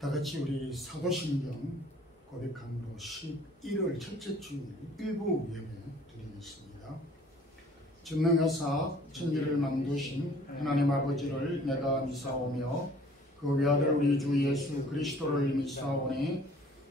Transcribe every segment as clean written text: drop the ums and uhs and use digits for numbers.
다같이 우리 사도신경 고백함으로 11월 첫째 주일 일부 예배 드리겠습니다. 전능하사 천지를 만드신 하나님 아버지를 내가 믿사오며 그 외아들 우리 주 예수 그리스도를 믿사오니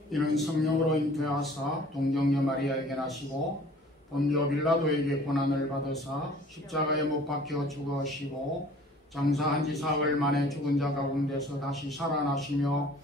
이는 성령으로 잉태하사 동정녀 마리아에게 나시고 본디오 빌라도에게 고난을 받으사 십자가에 못 박혀 죽으시고 장사한 지 사흘 만에 죽은 자 가운데서 다시 살아나시며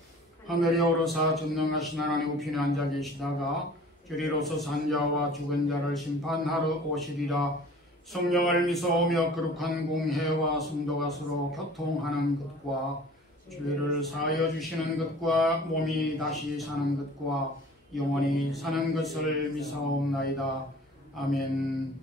하늘에 오르사 전능하신 하나님 우편에 앉아 계시다가 저리로서 산 자와 죽은 자를 심판하러 오시리라. 성령을 믿사오며 거룩한 공회와 성도가 서로 교통하는 것과 죄를 사하여 주시는 것과 몸이 다시 사는 것과 영원히 사는 것을 믿사옵나이다. 아멘.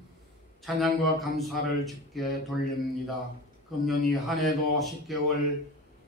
찬양과 감사를 주께 돌립니다. 금년이 한 해도 10개월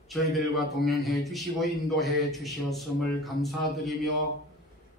저희들과 동행해 주시고 인도해 주셨음을 감사드리며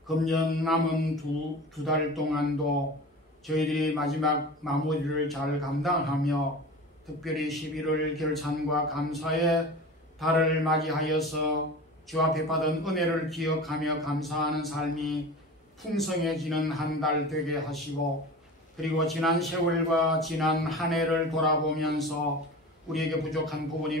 금년 남은 두 달 동안도 저희들이 마지막 마무리를 잘 감당하며 특별히 11월 결산과 감사의 달을 맞이하여서 주 앞에 받은 은혜를 기억하며 감사하는 삶이 풍성해지는 한 달 되게 하시고 그리고 지난 세월과 지난 한 해를 돌아보면서 우리에게 부족한 부분이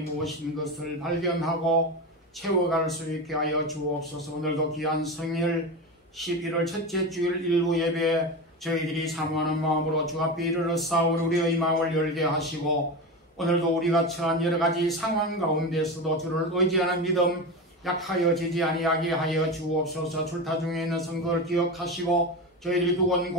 무엇인 것을 발견하고 채워갈 수 있게 하여 주옵소서. 오늘도 귀한 성일 11월 첫째 주일 일부 예배 저희들이 사모하는 마음으로 주 앞에 이르러 싸울 우리의 마음을 열게 하시고 오늘도 우리가 처한 여러가지 상황 가운데서도 주를 의지하는 믿음 약하여 지지 아니하게 하여 주옵소서. 출타 중에 있는 성도를 기억하시고 저희들이 두건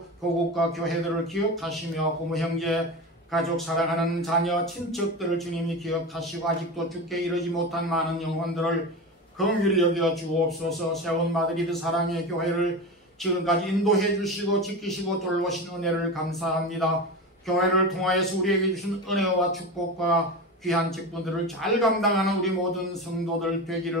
고국과 교회들을 기억하시며 부모 형제 가족 사랑하는 자녀 친척들을 주님이 기억하시고 아직도 주께 이르지 못한 많은 영혼들을 긍휼히 여겨 주옵소서. 세운 마드리드 사랑의 교회를 지금까지 인도해 주시고 지키시고 돌보신 은혜를 감사합니다. 교회를 통하여서 우리에게 주신 은혜와 축복과 귀한 직분들을 잘 감당하는 우리 모든 성도들 되기를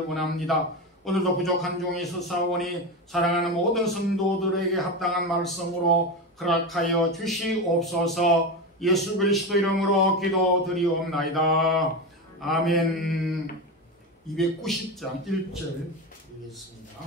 원합니다. 오늘도 부족한 종이 있사오니 사랑하는 모든 성도들에게 합당한 말씀으로 허락하여 주시옵소서. 예수 그리스도 이름으로 기도드리옵나이다. 아멘. 290장 1절 드리겠습니다.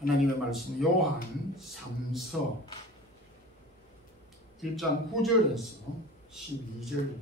하나님의 말씀 요한 3서 1장 9절에서 12절까지입니다.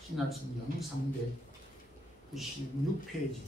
신약성경 396페이지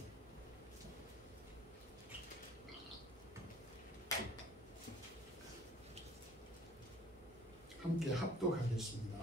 함께 합독하겠습니다.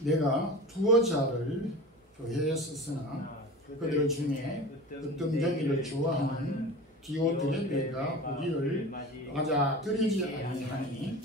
내가 두어 자를 교회에 썼으나 그들 중에 으뜸쟁이를 좋아하는 디오드레베가 우리를 맞아들이지 아니하니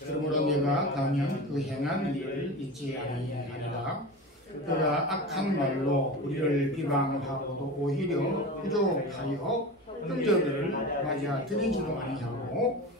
그러므로 내가 가면 그 행한 일을 잊지 아니하리라. 그가 악한 말로 우리를 비방하고도 오히려 부족하여 형제들을 맞아들이지도 아니하고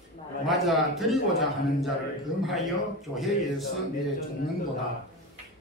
맞아들이고자 하는 자를 금하여 교회에서 내쫓는도다.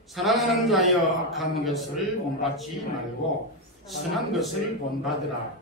사랑하는 자여 악한 것을 본받지 말고 선한 것을 본받으라.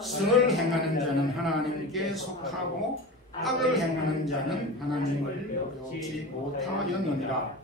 선을 행하는 자는 하나님께 속하고 악을 행하는 자는 하나님을 배우지 못하였느니라.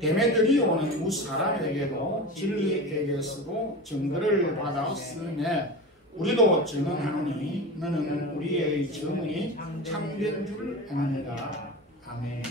데메드리오는 무사람에게도 진리에게서도 증거를 받았으며 우리도 증언하노니 너는 우리의 증언이 참된 줄 아느니라. 아멘.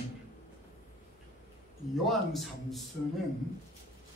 요한 3서는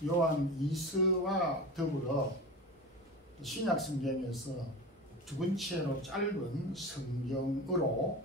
요한 2서와 더불어 신약 성경에서 두 번째로 짧은 성경으로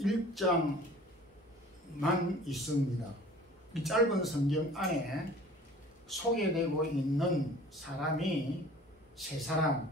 1장만 있습니다. 이 짧은 성경 안에 소개되고 있는 사람이 세 사람,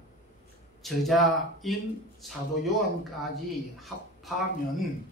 저자인 사도 요한까지 합하면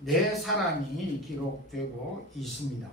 네 사람이 기록되고 있습니다.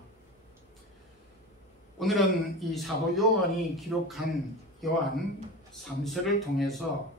오늘은 이 사도 요한이 기록한 요한 3서를 통해서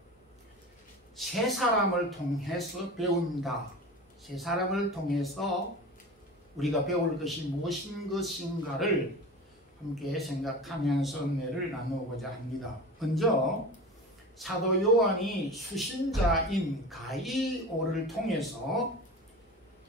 세 사람을 통해서 배운다. 세 사람을 통해서 우리가 배울 것이 무엇인 것인가를 함께 생각하면서 은혜를 나누고자 합니다. 먼저 사도 요한이 수신자인 가이오를 통해서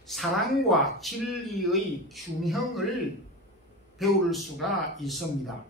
사랑과 진리의 균형을 배울 수가 있습니다.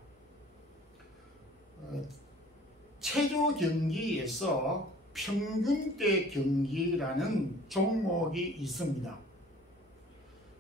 체조 경기에서 평균대 경기라는 종목이 있습니다.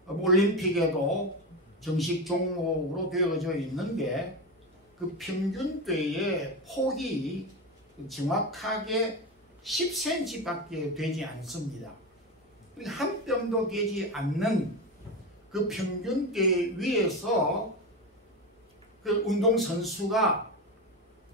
올림픽에도 정식 종목으로 되어져 있는데 그 평균대의 폭이 정확하게 10cm밖에 되지 않습니다. 한 뼘도 되지 않는 그 평균대 위에서 그 운동선수가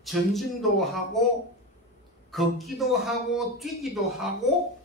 전진도 하고 걷기도 하고 뛰기도 하고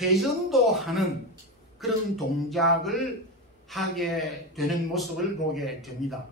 회전도 하는 그런 동작을 하게 되는 모습을 보게 됩니다.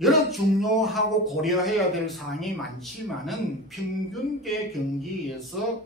여러 중요하고 고려해야 될 사항이 많지만은 평균대 경기에서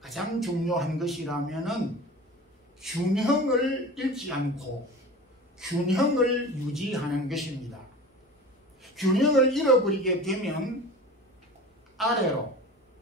가장 중요한 것이라면은 균형을 잃지 않고 균형을 유지하는 것입니다. 균형을 잃어버리게 되면 아래로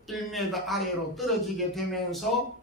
1m 아래로 떨어지게 되면서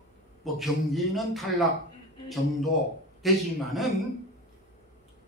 뭐 경기는 탈락 정도 되지만은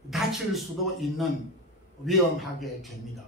다칠 수도 있는 위험하게 됩니다.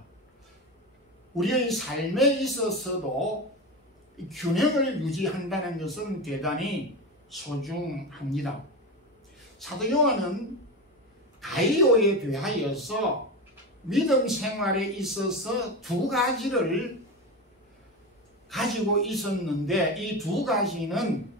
우리의 삶에 있어서도 균형을 유지한다는 것은 대단히 소중합니다. 사도 요한은 가이오에 대하여서 믿음 생활에 있어서 두 가지를 가지고 있었는데 이 두 가지는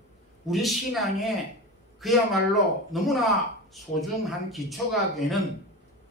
우리 신앙에 그야말로 너무나 소중한 기초가 되는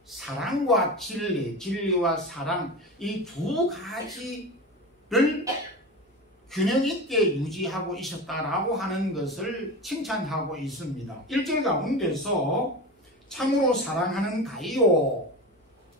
사랑과 진리, 진리와 사랑 이 두 가지를 균형 있게 유지하고 있었다라고 하는 것을 칭찬하고 있습니다. 1절 가운데서 참으로 사랑하는 가이오라고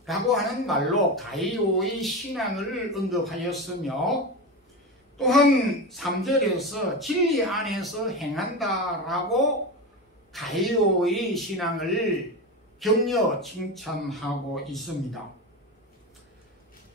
하는 말로 가이오의 신앙을 언급하였으며 또한 3절에서 진리 안에서 행한다라고 가이오의 신앙을 격려 칭찬하고 있습니다.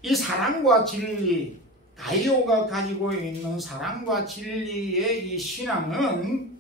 이 사랑과 진리, 가이오가 가지고 있는 사랑과 진리의 이 신앙은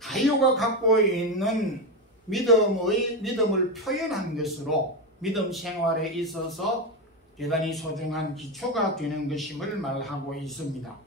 가이오가 갖고 있는 믿음을 표현한 것으로 믿음 생활에 있어서 대단히 소중한 기초가 되는 것임을 말하고 있습니다.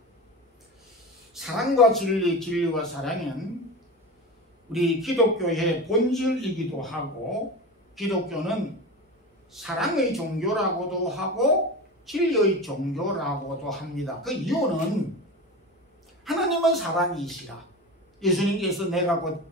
사랑과 진리, 진리와 사랑은 우리 기독교의 본질이기도 하고 기독교는 사랑의 종교라고도 하고 진리의 종교라고도 합니다. 그 이유는 하나님은 사랑이시라. 예수님께서 내가 곧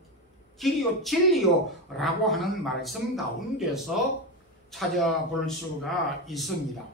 길이요 진리요 라고 하는 말씀 가운데서 찾아볼 수가 있습니다.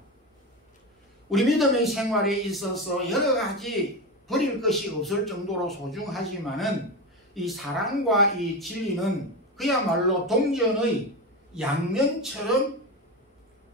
우리 믿음의 생활에 있어서 여러 가지 버릴 것이 없을 정도로 소중하지만은 이 사랑과 이 진리는 그야말로 동전의 양면처럼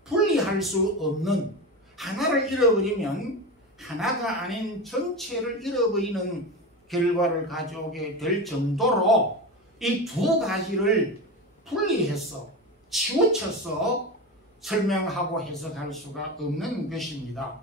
분리할 수 없는 하나를 잃어버리면 하나가 아닌 전체를 잃어버리는 결과를 가져오게 될 정도로 이 두 가지를 분리해서 치우쳐서 설명하고 해석할 수가 없는 것입니다.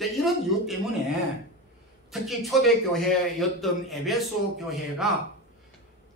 이런 이유 때문에 특히 초대교회였던 에베소 교회가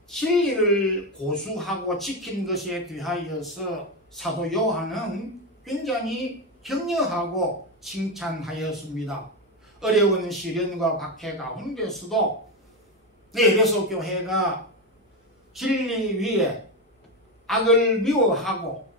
진리를 고수하고 지킨 것에 대하여서 사도 요한은 굉장히 격려하고 칭찬하였습니다. 어려운 시련과 박해 가운데서도 에베소 교회가 진리 위에 악을 미워하고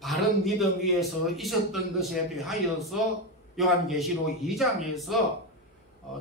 바른 믿음 위에서 있었던 것에 대하여서 요한계시록 2장에서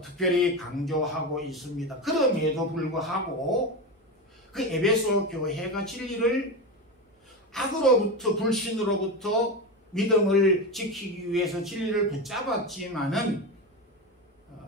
특별히 강조하고 있습니다. 그럼에도 불구하고 그 에베소 교회가 진리를 악으로부터 불신으로부터 믿음을 지키기 위해서 진리를 붙잡았지만은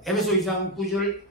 에베소 2장 9절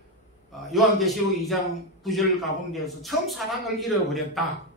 요한계시록 2장 9절 가운데서 처음 사랑을 잃어버렸다.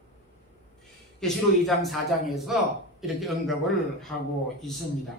계시록 2장 4장에서 이렇게 언급을 하고 있습니다.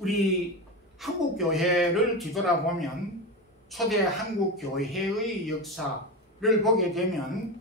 우리 한국교회를 뒤돌아보면 초대 한국교회의 역사를 보게 되면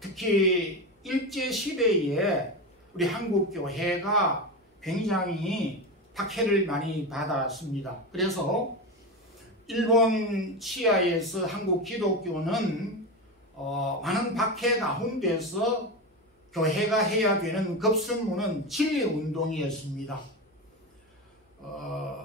특히 일제시대에 우리 한국교회가 굉장히 박해를 많이 받았습니다. 그래서 일본 치하에서 한국 기독교는 많은 박해 가운데서 교회가 해야 되는 급선무는 진리운동이었습니다.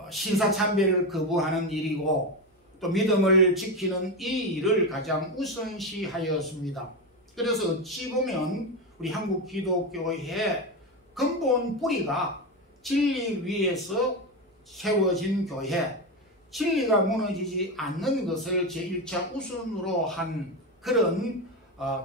신사참배를 거부하는 일이고 또 믿음을 지키는 이 일을 가장 우선시하였습니다. 그래서 어찌 보면 우리 한국 기독교의 근본 뿌리가 진리 위에서 세워진 교회, 진리가 무너지지 않는 것을 제1차 우선으로 한 그런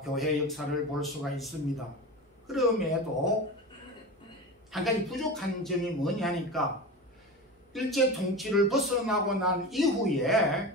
교회 역사를 볼 수가 있습니다. 그럼에도 한 가지 부족한 점이 뭐냐니까 일제 통치를 벗어나고 난 이후에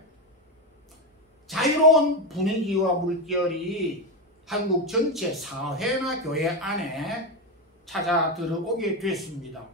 자유로운 분위기와 물결이 한국 전체 사회나 교회 안에 찾아 들어오게 됐습니다.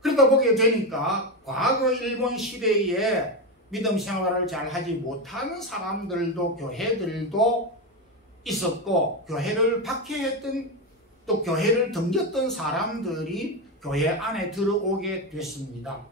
그러다 보게 되니까 과거 일본 시대에 믿음 생활을 잘 하지 못하는 사람들도 교회들도 있었고 교회를 박해했던 또 교회를 등졌던 사람들이 교회 안에 들어오게 됐습니다.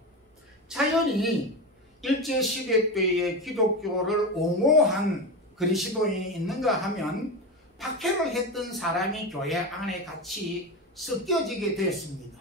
자연히 일제시대 때의 기독교를 옹호한 그리스도인이 있는가 하면 박해를 했던 사람이 교회 안에 같이 섞여지게 됐습니다.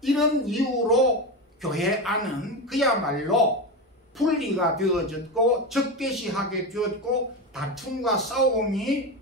이런 이유로 교회 안은 그야말로 분리가 되어졌고 적대시하게 되었고 다툼과 싸움이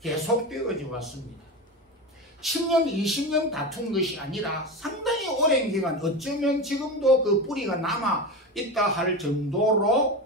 계속되어져 왔습니다. 10년, 20년 다툰 것이 아니라 상당히 오랜 기간 어쩌면 지금도 그 뿌리가 남아 있다 할 정도로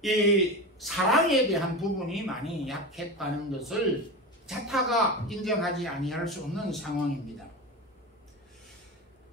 이 사랑에 대한 부분이 많이 약했다는 것을 자타가 인정하지 아니할 수 없는 상황입니다.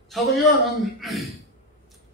사도 요한은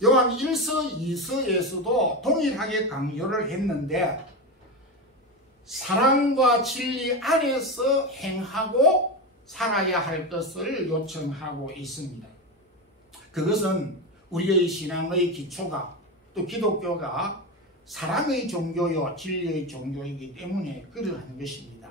요한 1서 2서에서도 동일하게 강조를 했는데 사랑과 진리 안에서 행하고 살아야 할 것을 요청하고 있습니다. 그것은 우리의 신앙의 기초가 또 기독교가 사랑의 종교요 진리의 종교이기 때문에 그러한 것입니다.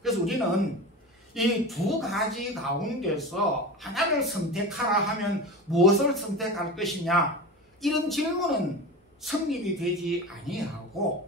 그래서 우리는 이 두 가지 가운데서 하나를 선택하라 하면 무엇을 선택할 것이냐 이런 질문은 성립이 되지 아니하고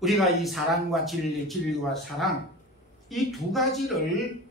우리가 이 사랑과 진리, 진리와 사랑 이 두 가지를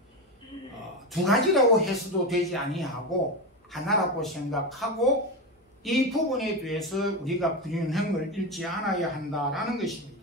두 가지라고 해서도 되지 아니하고 하나라고 생각하고 이 부분에 대해서 우리가 균형을 잃지 않아야 한다라는 것입니다.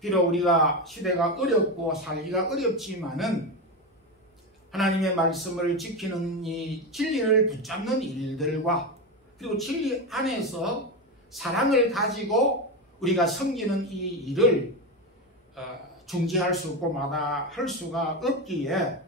비록 우리가 시대가 어렵고 살기가 어렵지만은 하나님의 말씀을 지키는 이 진리를 붙잡는 일들과 그리고 진리 안에서 사랑을 가지고 우리가 섬기는 이 일을 중지할 수 없고 마다할 수가 없기에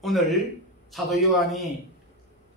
오늘 사도 요한이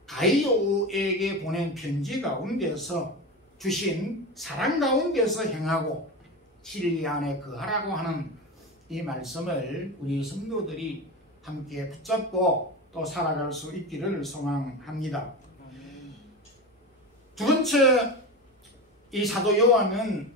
가이오에게 보낸 편지 가운데서 주신 사랑 가운데서 행하고 진리 안에 거하라고 하는 이 말씀을 우리 성도들이 함께 붙잡고 또 살아갈 수 있기를 소망합니다. 두 번째, 이 사도 요한은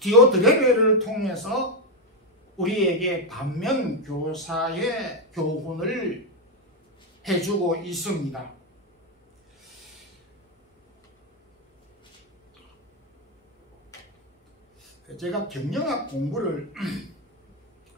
디오드레베를 통해서 우리에게 반면 교사의 교훈을 해주고 있습니다. 제가 경영학 공부를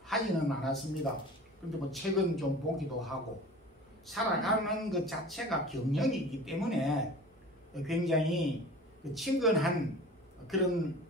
하지는 않았습니다. 근데 뭐 책은 좀 보기도 하고 살아가는 것 자체가 경영이기 때문에 굉장히 친근한 그런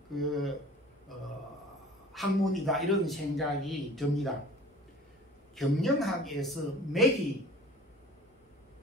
학문이다 이런 생각이 듭니다. 경영학에서 맥이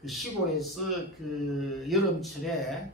시골에서 여름철에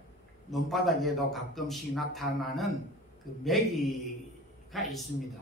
논바닥에도 가끔씩 나타나는 메기가 있습니다.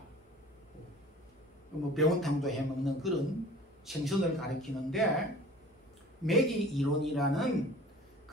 뭐 매운탕도 해먹는 그런 생선을 가리키는데 메기 이론이라는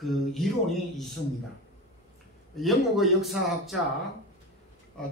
이론이 있습니다. 영국의 역사학자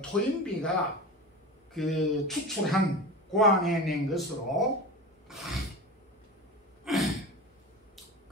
토인비가 추출한 고안해낸 것으로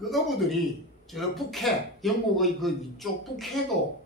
어부들이 저 북해, 영국의 위쪽 북해도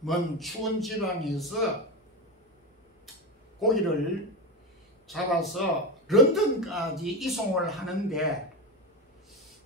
먼 추운 지방에서 고기를 잡아서 런던까지 이송을 하는데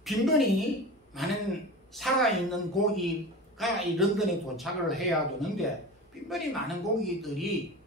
빈번히 많은 살아있는 고기가 이 런던에 도착을 해야 되는데 빈번히 많은 고기들이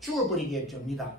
죽어버리게 됩니다.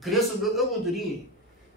그래서 어부들이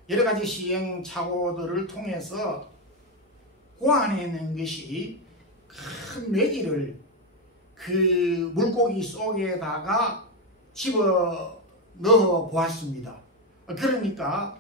여러 가지 시행착오들을 통해서 고안해낸 것이 큰 메기를 물고기 속에다가 집어 넣어 보았습니다. 그러니까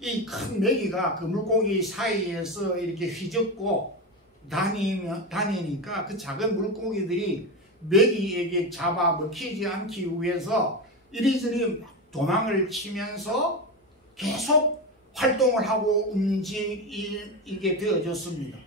이 큰 메기가 물고기 사이에서 이렇게 휘젓고 다니니까 작은 물고기들이 메기에게 잡아먹히지 않기 위해서 이리저리 도망을 치면서 계속 활동을 하고 움직이게 되어졌습니다.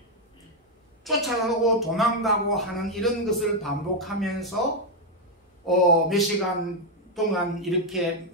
쫓아가고 도망가고 하는 이런 것을 반복하면서 몇 시간 동안 이렇게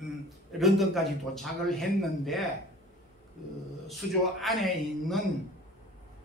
런던까지 도착을 했는데 수조 안에 있는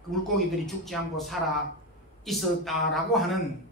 물고기들이 죽지 않고 살아 있었다라고 하는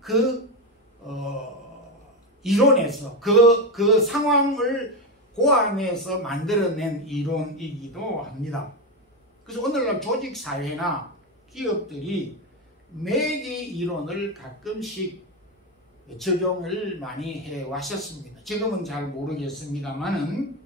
이론에서 그 상황을 고안해서 만들어낸 이론이기도 합니다. 그래서 오늘날 조직사회나 기업들이 매기 이론을 가끔씩 적용을 많이 해왔었습니다. 지금은 잘 모르겠습니다만은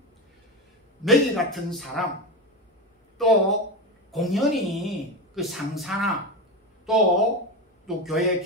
매기 같은 사람 또 공연히 상사나 또 교회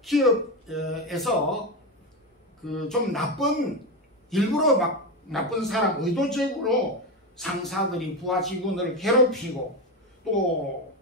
기업에서 좀 일부러 나쁜 사람 의도적으로 상사들이 부하 직원을 괴롭히고 또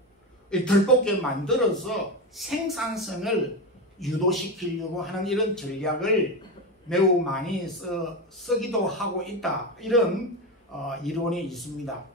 들볶게 만들어서 생산성을 유도시키려고 하는 이런 전략을 매우 많이 쓰기도 하고 있다. 이런 이론이 있습니다.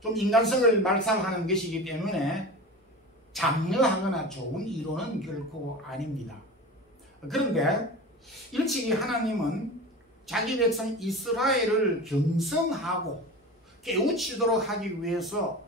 좀 인간성을 말살하는 것이기 때문에 장려하거나 좋은 이론은 결코 아닙니다. 그런데 일찍이 하나님은 자기 백성 이스라엘을 경성하고 깨우치도록 하기 위해서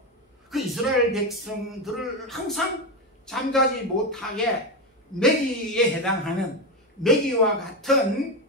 이스라엘 백성들을 항상 잠자지 못하게 메기에 해당하는 메기와 같은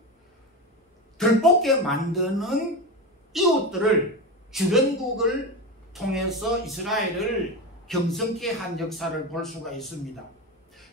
들볶게 만드는 이웃들을 주변국을 통해서 이스라엘을 경성케 한 역사를 볼 수가 있습니다.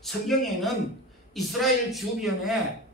성경에는 이스라엘 주변에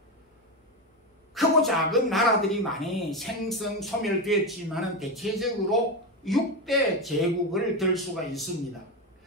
크고 작은 나라들이 많이 소멸되었지만 대체적으로 6대 제국을 들 수가 있습니다.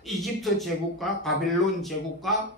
이집트 제국과 바벨론 제국과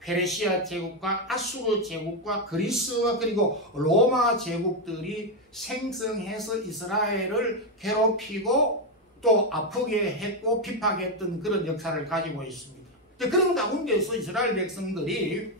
페르시아 제국과 아수르 제국과 그리스와 그리고 로마 제국들이 생성해서 이스라엘을 괴롭히고 또 아프게 했고 핍박했던 그런 역사를 가지고 있습니다. 그런 가운데서 이스라엘 백성들이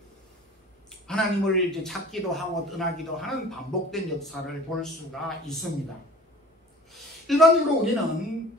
하나님을 이제 찾기도 하고 떠나기도 하는 반복된 역사를 볼 수가 있습니다. 일반적으로 우리는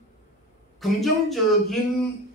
긍정적인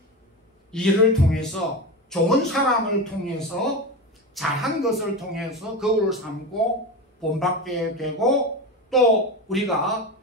일을 통해서 좋은 사람을 통해서 잘한 것을 통해서 거울을 삼고 본받게 되고 또 우리가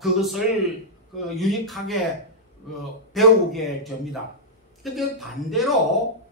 그것을 유익하게 배우게 됩니다. 근데 반대로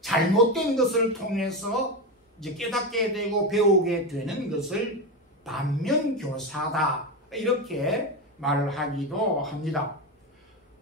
잘못된 것을 통해서 이제 깨닫게 되고 배우게 되는 것을 반면교사다 이렇게 말을 하기도 합니다.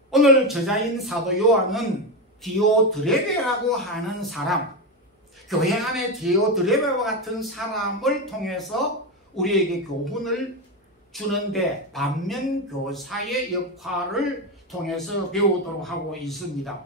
오늘 저자인 사도 요한은 디오드레베라고 하는 사람, 교회 안에 디오드레베와 같은 사람을 통해서 우리에게 교훈을 주는데 반면교사의 역할을 통해서 배우도록 하고 있습니다.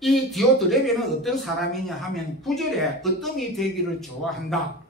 이 디오드레베는 어떤 사람이냐 하면 9절에 으뜸이 되기를 좋아한다.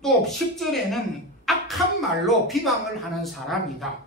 또 10절에는 악한 말로 비방을 하는 사람이다.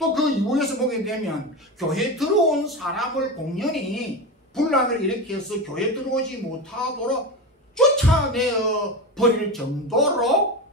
또 그 이후에서 보게 되면 교회에 들어온 사람을 공연히 분란을 일으켜서 교회에 들어오지 못하도록 쫓아내어 버릴 정도로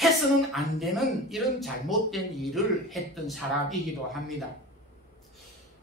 해서는 안 되는 이런 잘못된 일을 했던 사람이기도 합니다.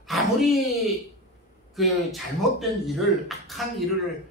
아무리 그 잘못된 일을, 악한 일을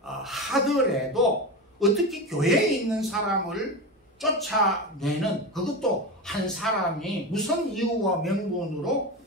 하더라도 어떻게 교회에 있는 사람을 쫓아내는, 그것도 한 사람이 무슨 이유와 명분으로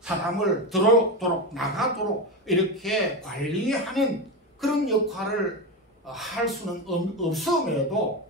사람을 들어오도록 나가도록 이렇게 관리하는 그런 역할을 할 수는 없음에도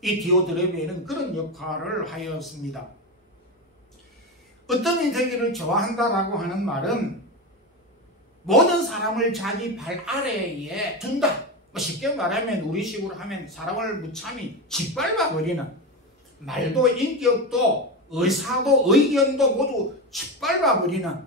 이 디오드레베는 그런 역할을 하였습니다. 으뜸이 되기를 좋아한다라고 하는 말은 모든 사람을 자기 발 아래에 둔다. 쉽게 말하면 우리식으로 하면 사람을 무참히 짓밟아버리는, 말도 인격도 의사도 의견도 모두 짓밟아버리는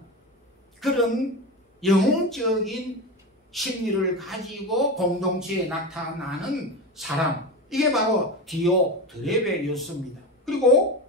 그런 영웅적인 심리를 가지고 공동체에 나타나는 사람, 이게 바로 디오드레베였습니다. 그리고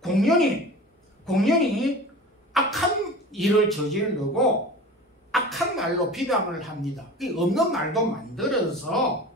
공연히 악한 일을 저지르고 악한 말로 비방을 합니다. 없는 말도 만들어서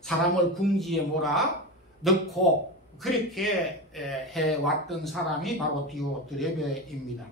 사람을 궁지에 몰아 넣고 그렇게 해왔던 사람이 바로 디오드레베입니다.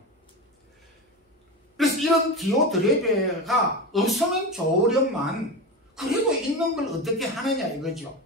그래서 이런 디오드레베가 없으면 좋으련만 그래도 있는 걸 어떻게 하느냐 이거죠.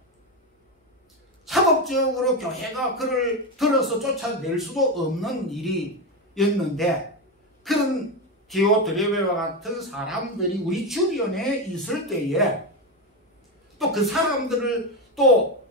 사법적으로 교회가 그를 들어서 쫓아낼 수도 없는 일이었는데, 그런 디오드레베와 같은 사람들이 우리 주변에 있을 때에 또 그 사람들을, 또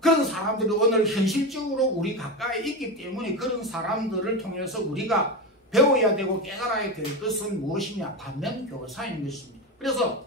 그런 사람들이 오늘 현실적으로 우리 가까이 있기 때문에 그런 사람들을 통해서 우리가 배워야 되고 깨달아야 될 것은 무엇이냐? 반면교사인 것입니다. 그래서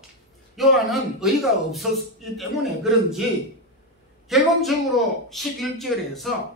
요한은 의가 없었기 때문에 그런지 결론적으로 11절에서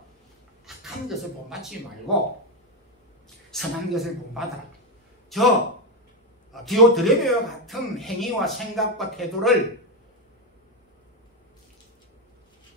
악한 것을 본받지 말고 선한 것을 본받아라. 저 디오드레베와 같은 행위와 생각과 태도를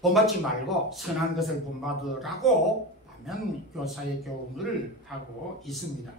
본받지 말고 선한 것을 본받으라고 반면교사의 교훈을 하고 있습니다.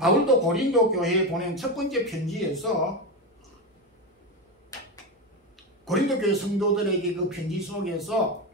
바울도 고린도 교회에 보낸 첫 번째 편지에서 고린도 교회 성도들에게 그 편지 속에서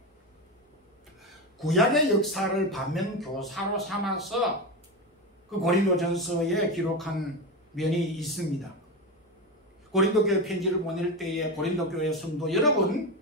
구약의 역사를 반면교사로 삼아서 그 고린도전서에 기록한 면이 있습니다. 고린도 교회 편지를 보낼 때에 고린도 교회 성도 여러분들은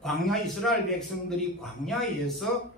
광야 이스라엘 백성들이 광야에서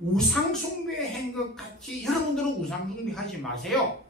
우상숭배한 것 같이 여러분들은 우상숭배하지 마세요.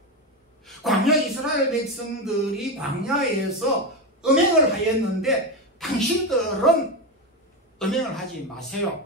광야 이스라엘 백성들이 광야에서 음행을 하였는데 당신들은 음행을 하지 마세요.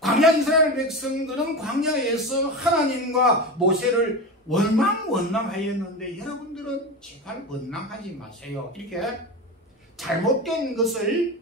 광야 이스라엘 백성들은 광야에서 하나님과 모세를 원망하였는데 여러분들은 제발 원망하지 마세요. 이렇게 잘못된 것을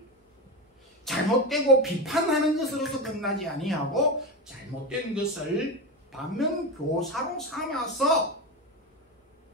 잘못되고 비판하는 것으로서 끝나지 아니하고 잘못된 것을 반면교사로 삼아서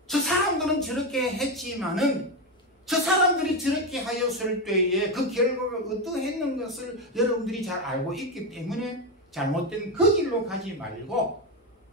저 사람들은 저렇게 했지만은 저 사람들이 저렇게 하였을 때에 그 결과가 어떠했는 것을 여러분들이 잘 알고 있기 때문에 잘못된 그 길로 가지 말고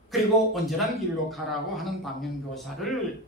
그리고 온전한 길로 가라고 하는 반면교사를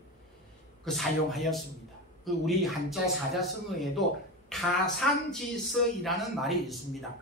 사용하였습니다. 우리 한자 사자성어에도 타산지서이라는 말이 있습니다.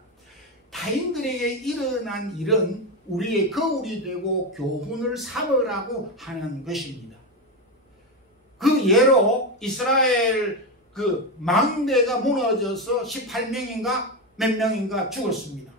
타인들에게 일어난 일은 우리의 거울이 되고 교훈을 삼으라고 하는 것입니다. 그 예로 이스라엘 그 망대가 무너져서 18명인가 몇 명인가 죽었습니다.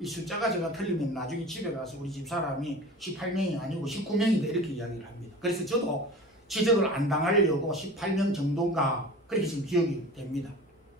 이 숫자가 제가 틀리면 나중에 집에 가서 우리 집사람이 18명이 아니고 19명이다 이렇게 이야기를 합니다. 그래서 저도 지적을 안 당하려고 18명 정도인가 그렇게 지금 기억이 됩니다.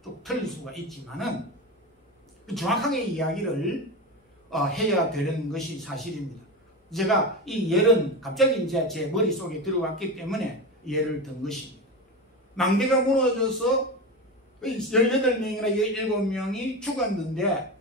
좀 틀릴 수가 있지만은 정확하게 이야기를 해야 되는 것이 사실입니다. 제가 이 예는 갑자기 이제 제 머릿속에 들어왔기 때문에 예를 든 것입니다. 망대가 무너져서 18명이나 17명이 죽었는데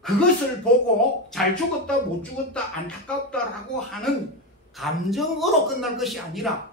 그것을 보고 잘 죽었다 못 죽었다 안타깝다라고 하는 감정으로 끝날 것이 아니라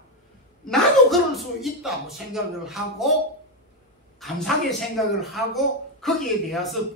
나도 그럴 수 있다고 생각을 하고 감사하게 생각을 하고 거기에 대해서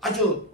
아주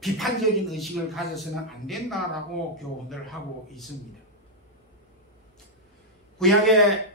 비판적인 의식을 가져서는 안 된다라고 교훈을 하고 있습니다. 구약의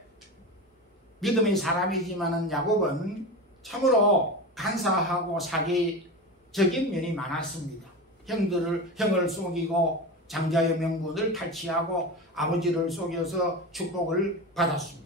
믿음의 사람이지만은 야곱은 참으로 간사하고 사기적인 면이 많았습니다. 형을 속이고 장자의 명분을 탈취하고 아버지를 속여서 축복을 받았습니다.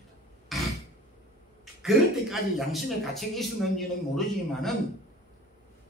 그럴 때까지 양심의 가책이 있었는지는 모르지만은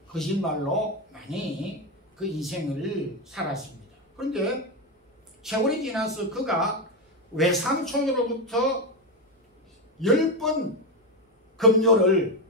거짓말로 많이 그 인생을 살았습니다. 그런데 세월이 지나서 그가 외삼촌으로부터 10번 급료를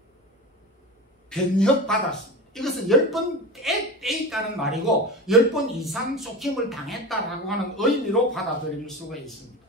변협받았습니다. 이것은 10번 떼있다는 말이고 10번 이상 속임을 당했다라고 하는 의미로 받아들일 수가 있습니다.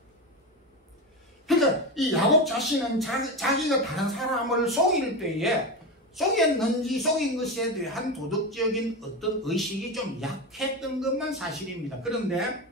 그러니까 이 야곱 자신은 자기가 다른 사람을 속일 때에 속였는지 속인 것에 대한 도덕적인 어떤 의식이 좀 약했던 것만 사실입니다. 그런데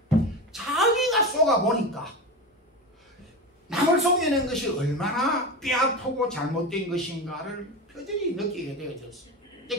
자기가 속아보니까 남을 속이는 것이 얼마나 뼈아프고 잘못된 것인가를 표절히 느끼게 되어졌어요.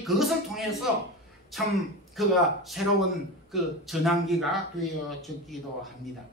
그것을 통해서 참 그가 새로운 그 전환기가 되어졌기도 합니다.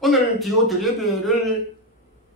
오늘 디오드레베를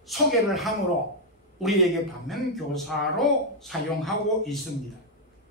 소개를 함으로 우리에게 반면교사로 사용하고 있습니다.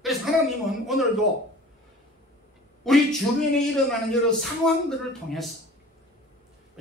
그래서 하나님은 오늘도 우리 주변에 일어나는 여러 상황들을 통해서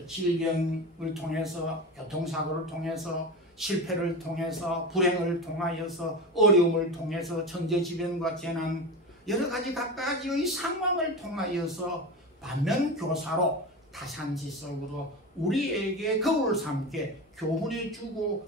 질병을 통해서 교통사고를 통해서 실패를 통해서 불행을 통하여서 어려움을 통해서 천재지변과 재난 여러 가지 각가지의 상황을 통하여서 반면교사로 타산지석으로 우리에게 거울을 삼게 교훈해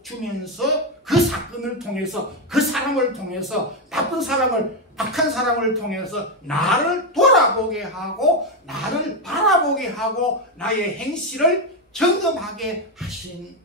주면서 그 사건을 통해서 그 사람을 통해서 나쁜 사람을 악한 사람을 통해서 나를 돌아보게 하고 나를 바라보게 하고 나의 행실을 점검하게 하신다.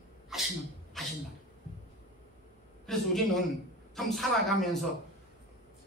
그래서 우리는 참 살아가면서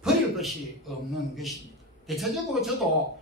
버릴 것이 없는 것입니다. 대체적으로 저도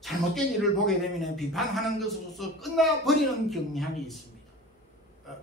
잘못된 일을 보게 되면 비판하는 것으로서 끝나버리는 경향이 있습니다.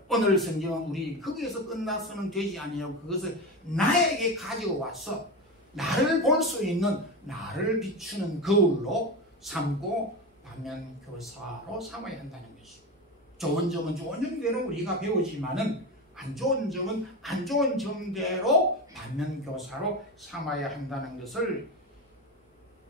오늘 성경은 우리 거기에서 끝나서는 되지 아니하고 그것을 나에게 가지고 와서 나를 볼 수 있는 나를 비추는 거울로 삼고 반면교사로 삼아야 한다는 것입니다. 좋은 점은 좋은 점대로 우리가 배우지만은 안 좋은 점은 안 좋은 점대로 반면교사로 삼아야 한다는 것을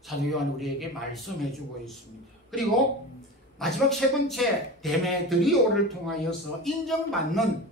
사도 요한이 우리에게 말씀해 주고 있습니다. 그리고 마지막 세 번째 데메드리오를 통하여서 인정받는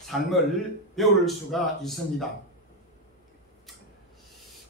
삶을 배울 수가 있습니다.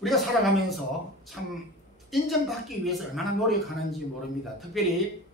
우리가 살아가면서 참 인정받기 위해서 얼마나 노력하는지 모릅니다. 특별히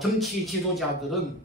정치 지도자들은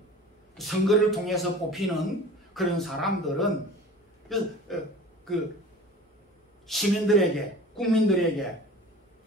선거를 통해서 뽑히는 그런 사람들은 그 시민들에게 국민들에게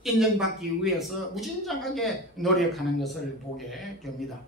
인정받기 위해서 무진장하게 노력하는 것을 보게 됩니다.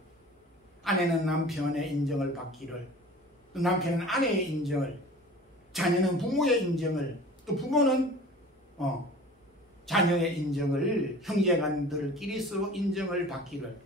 아내는 남편의 인정을 받기를, 남편은 아내의 인정을, 자녀는 부모의 인정을, 또 부모는 자녀의 인정을, 형제간들끼리 서로 인정을 받기를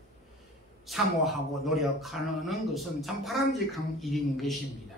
사모하고 노력하는 것은 참 바람직한 일인 것입니다.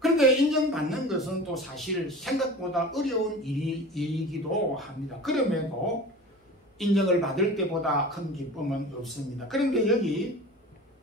그런데 인정받는 것은 또 사실 생각보다 어려운 일이기도 합니다. 그럼에도 인정을 받을 때보다 큰 기쁨은 없습니다. 그런데 여기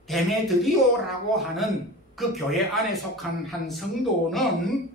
데메드리오라고 하는 그 교회 안에 속한 한 성도는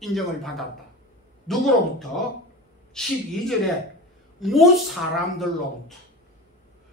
인정을 받았다. 누구로부터? 12절에 못 사람들로부터,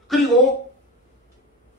그리고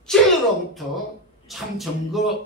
진로로부터 참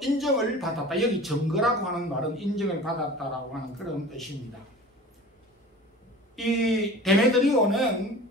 인정을 받았다. 여기 증거라고 하는 말은 인정을 받았다라고 하는 그런 뜻입니다. 이 데메드리오는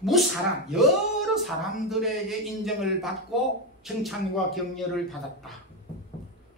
무사람, 여러 사람들에게 인정을 받고 칭찬과 격려를 받았다.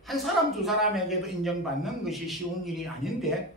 한 사람 두 사람에게도 인정받는 것이 쉬운 일이 아닌데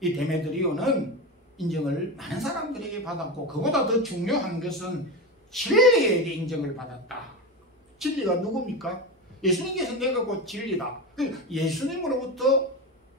이 데메드리오는 인정을 많은 사람들에게 받았고 그보다 더 중요한 것은 진리에게 인정을 받았다. 진리가 누굽니까? 예수님께서 내가 곧 진리다. 예수님으로부터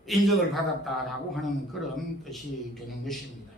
인정을 받았다라고 하는 그런 뜻이 되는 것입니다.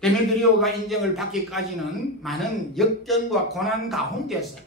데메드리오가 인정을 받기까지는 많은 역경과 고난 가운데서,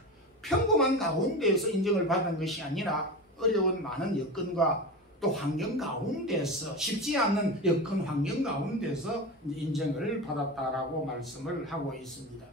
평범한 가운데서 인정을 받은 것이 아니라 어려운 많은 여건과 또 환경 가운데서, 쉽지 않은 여건 환경 가운데서 인정을 받았다라고 말씀을 하고 있습니다.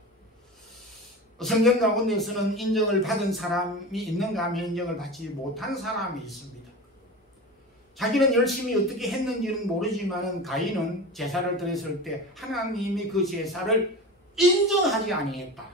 성경 가운데서는 인정을 받은 사람이 있는가 하면 인정을 받지 못한 사람이 있습니다. 자기는 열심히 어떻게 했는지는 모르지만 가인은 제사를 드렸을 때 하나님이 그 제사를 인정하지 아니했다.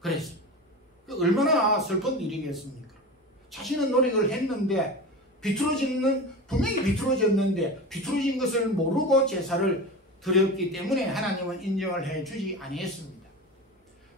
그랬습니다. 얼마나 슬픈 일이겠습니까? 자신은 노력을 했는데 분명히 비틀어졌는데 비틀어진 것을 모르고 제사를 드렸기 때문에 하나님은 인정을 해주지 아니했습니다.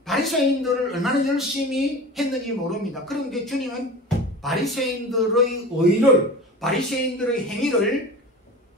바리새인들을 얼마나 열심히 했는지 모릅니다. 그런데 주님은 바리새인들의 의를, 바리새인들의 행위를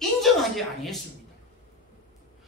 인정하지 아니했습니다.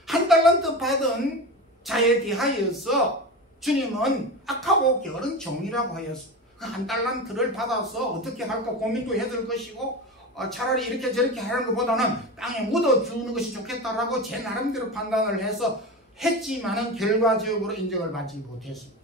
한 달란트 받은 자에 대하여서 주님은 악하고 게으른 종이라고 하였어. 그 한 달란트를 받아서 어떻게 할까 고민도 해야 될 것이고, 차라리 이렇게 저렇게 하는 것보다는 땅에 묻어주는 것이 좋겠다라고 제 나름대로 판단을 해서 했지만은 결과적으로 인정을 받지 못했습니다.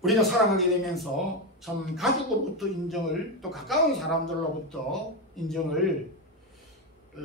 우리가 살아가게 되면서 참 가족으로부터 인정을, 또 가까운 사람들로부터 인정을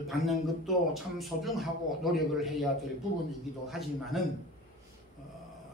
받는 것도 참 소중하고 노력을 해야 될 부분이기도 하지만은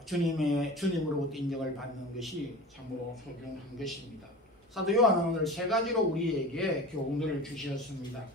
주님으로부터 인정을 받는 것이 참으로 소중한 것입니다. 사도 요한은 오늘 세 가지로 우리에게 교훈을 주셨습니다.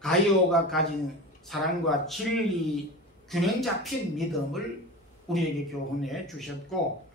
가이오가 가진 사랑과 진리, 균형 잡힌 믿음을 우리에게 교훈해 주셨고,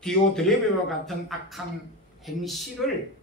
디오드레베와 같은 악한 행실을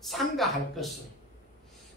삼가할 것을,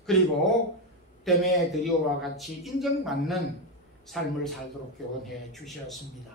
그리고 데메드리오와 같이 인정받는 삶을 살도록 교훈해 주셨습니다.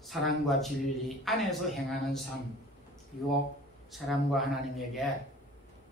사랑과 진리 안에서 행하는 삶, 그리고 사람과 하나님에게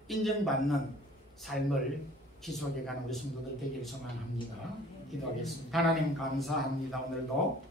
인정받는 삶을 지속해가는 우리 성도들 되기를 소망합니다. 기도하겠습니다. 하나님 감사합니다. 오늘도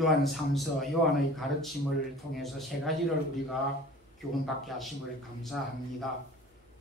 요한 3서 요한의 가르침을 통해서 세 가지를 우리가 교훈받게 하심을 감사합니다.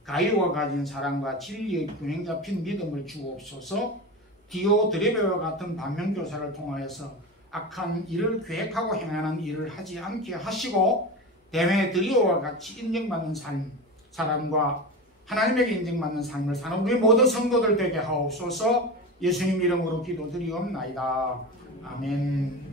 가이오가 가진 사랑과 진리의 균형 잡힌 믿음을 주옵소서. 디오드레베와 같은 반면교사를 통하여서 악한 일을 계획하고 행하는 일을 하지 않게 하시고, 데메드리오와 같이 인정받는 삶, 사람과 하나님에게 인정받는 삶을 사는 우리 모든 성도들 되게 하옵소서. 예수님 이름으로 기도드리옵나이다. 아멘.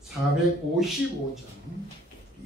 455장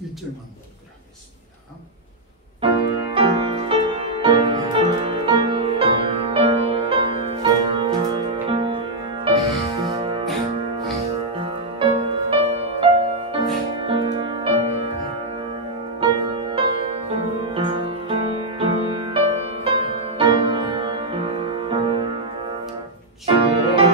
1절만 보도록 하겠습니다.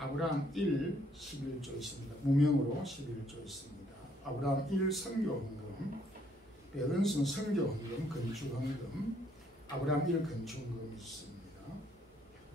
아브라함 1, 11조 있습니다. 무명으로 11조 있습니다. 아브라함 1 선교헌금, 베른슨 선교헌금, 건축헌금, 아브라함 1 건축헌금이 있습니다.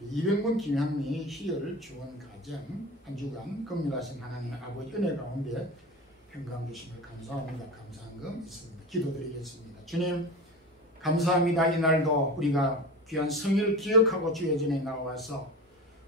200문 김향미 희열 주원 가정 한 주간 긍휼하신 하나님의 아버지 은혜 가운데 평강 주심을 감사합니다. 감사한금 있습니다. 기도드리겠습니다. 주님 감사합니다. 이날도 우리가 귀한 성일을 기억하고 주의 전에 나와서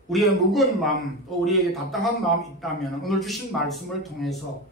우리의 무거운 마음, 또 우리에게 답답한 마음이 있다면 오늘 주신 말씀을 통해서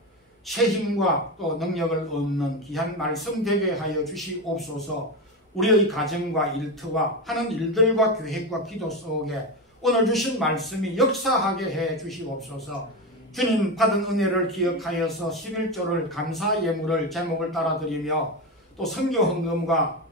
새 힘과 또 능력을 얻는 귀한 말씀 되게 하여 주시옵소서. 우리의 가정과 일터와 하는 일들과 계획과 기도 속에 오늘 주신 말씀이 역사하게 해 주시옵소서. 주님 받은 은혜를 기억하여서 11조를 감사 예물을 제목을 따라 드리며 또 선교 헌금과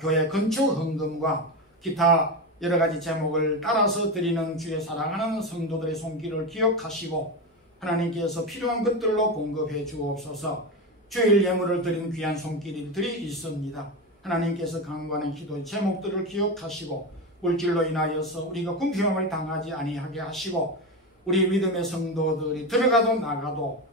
교회 건축 헌금과 기타 여러 가지 제목을 따라서 드리는 주의 사랑하는 성도들의 손길을 기억하시고 하나님께서 필요한 것들로 공급해 주옵소서. 주일 예물을 드린 귀한 손길들이 있습니다. 하나님께서 강구하는 기도의 제목들을 기억하시고 물질로 인하여서 우리가 궁핍함을 당하지 아니하게 하시고 우리 믿음의 성도들이 들어가도 나가도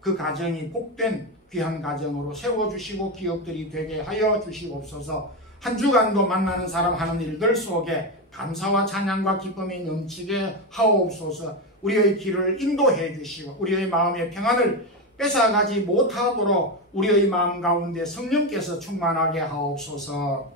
그 가정이 복된 귀한 가정으로 세워주시고 기업들이 되게 하여 주시옵소서. 한 주간도 만나는 사람 하는 일들 속에 감사와 찬양과 기쁨이 넘치게 하옵소서. 우리의 길을 인도해 주시고 우리의 마음의 평안을 뺏어가지 못하도록 우리의 마음 가운데 성령께서 충만하게 하옵소서.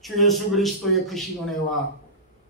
주 예수 그리스도의 크신 은혜와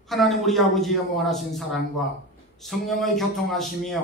하나님 우리 아버지의 무한하신 사랑과 성령의 교통하심이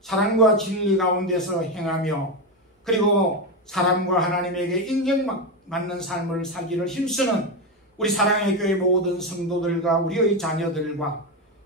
사랑과 진리 가운데서 행하며 그리고 사람과 하나님에게 인정받는 삶을 살기를 힘쓰는 우리 사랑의 교회 모든 성도들과 우리의 자녀들과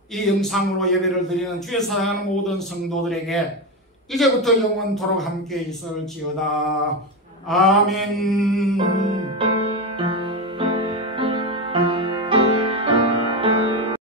이 영상으로 예배를 드리는 주의 사랑하는 모든 성도들에게 이제부터 영원토록 함께 있을지어다. 아멘.